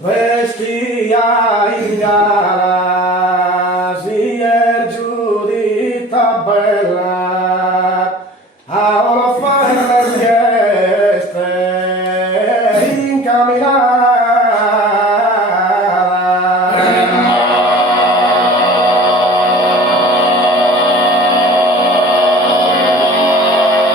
Vestia in gara, si è giudita bella, a ora fare le richieste, incamminare.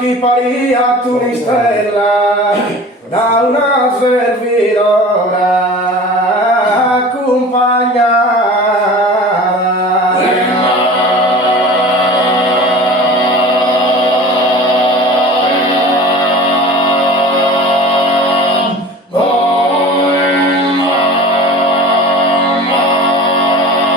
Chi paria tu mi stella da una servidora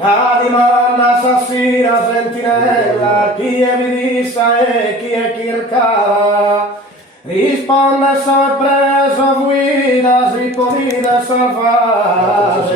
la dimanda assassina sentinella, chi è vidissa e chi è chircala, risponde sorpresa guida, si potida salvare,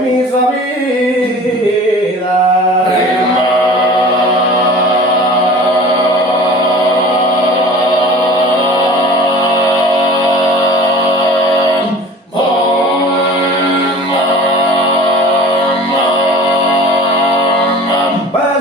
mi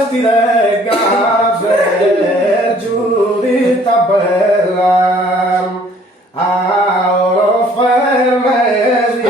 vestire gaze giudita bella a oro fermesi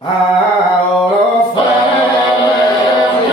a oro fermesi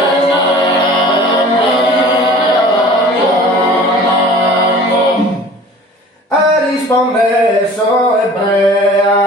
e risponde so ebrea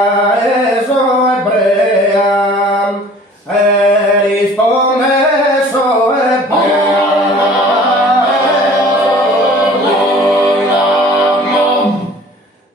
risponde so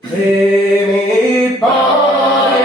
dimmi poi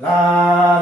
la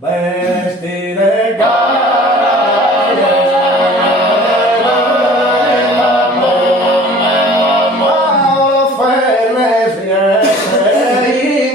vestire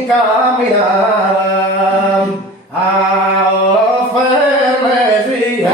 camminare a fermesi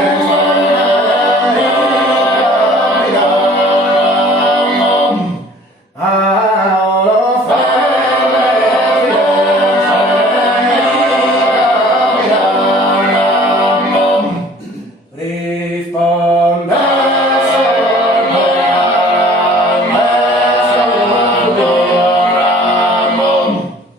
risponde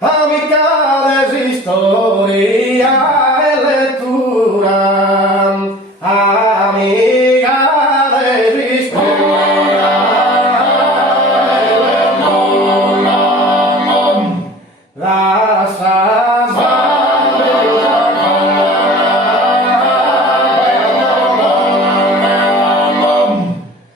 amicale storia e lettura, amicale storia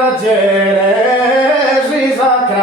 la genesi sacra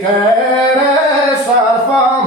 quieres alfa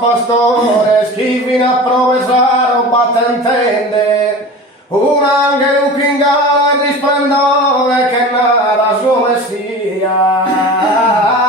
pastores que vino a provesar o patentende un ángel que ingala el risplendore que nada su Mesías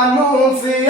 anunciende.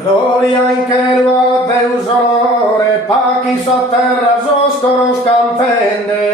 Gloria in cielo Deus onore, pacis a terra sos coros cantende,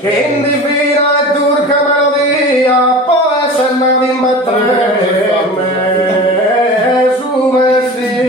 che in divina e turca melodia poes nadim betreme su Messia.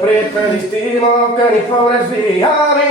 Preferistiamo che i favoresiani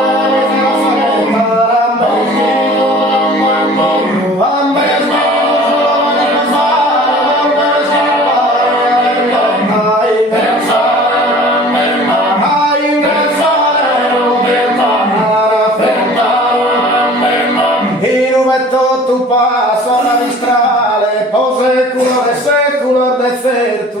Tu passo alla distrale, pose cuore secular deserto.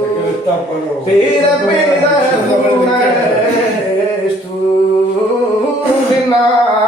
Pide, tu finale.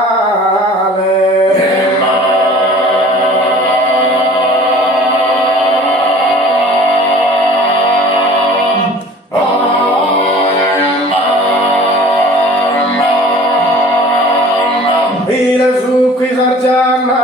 Pide su qui sargiana,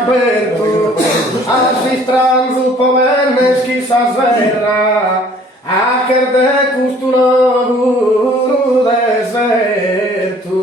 aperto, así stranzu poverne skisa zera, a che de custuro deserto.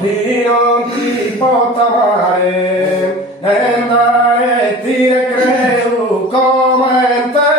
Di non ti pot amare, andare ti creo come te.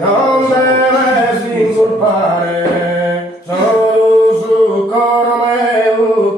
Non debes inculpare, solo su corme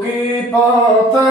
chi pote.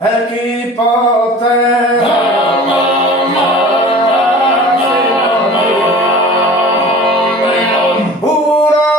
E chi pote. Una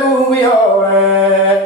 deluvione,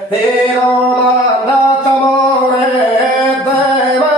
ti non mandato amore de me.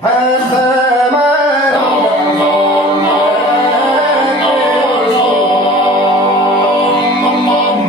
E de me.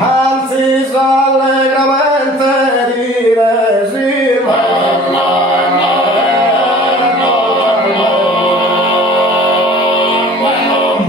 Anzi allegramente dire sì,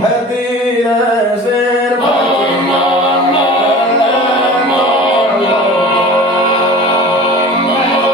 e dire sì,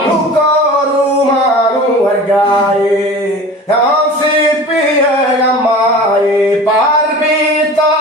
un coro umano e gai, non si piega mai, palpita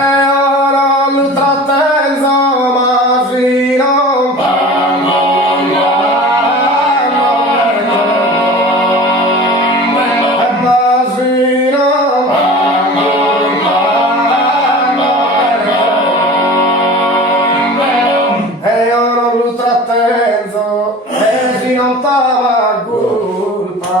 e si non t'ava colpa,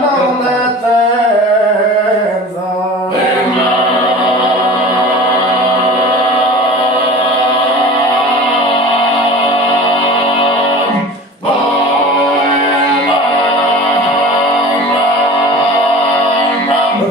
non è tenza.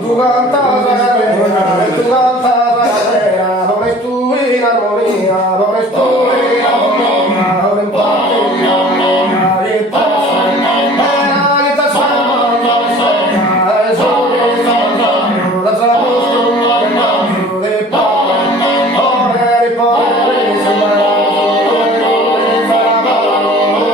Tu cantas la vera, dove tu in armonia, dove tu in armonia, dove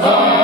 pasar.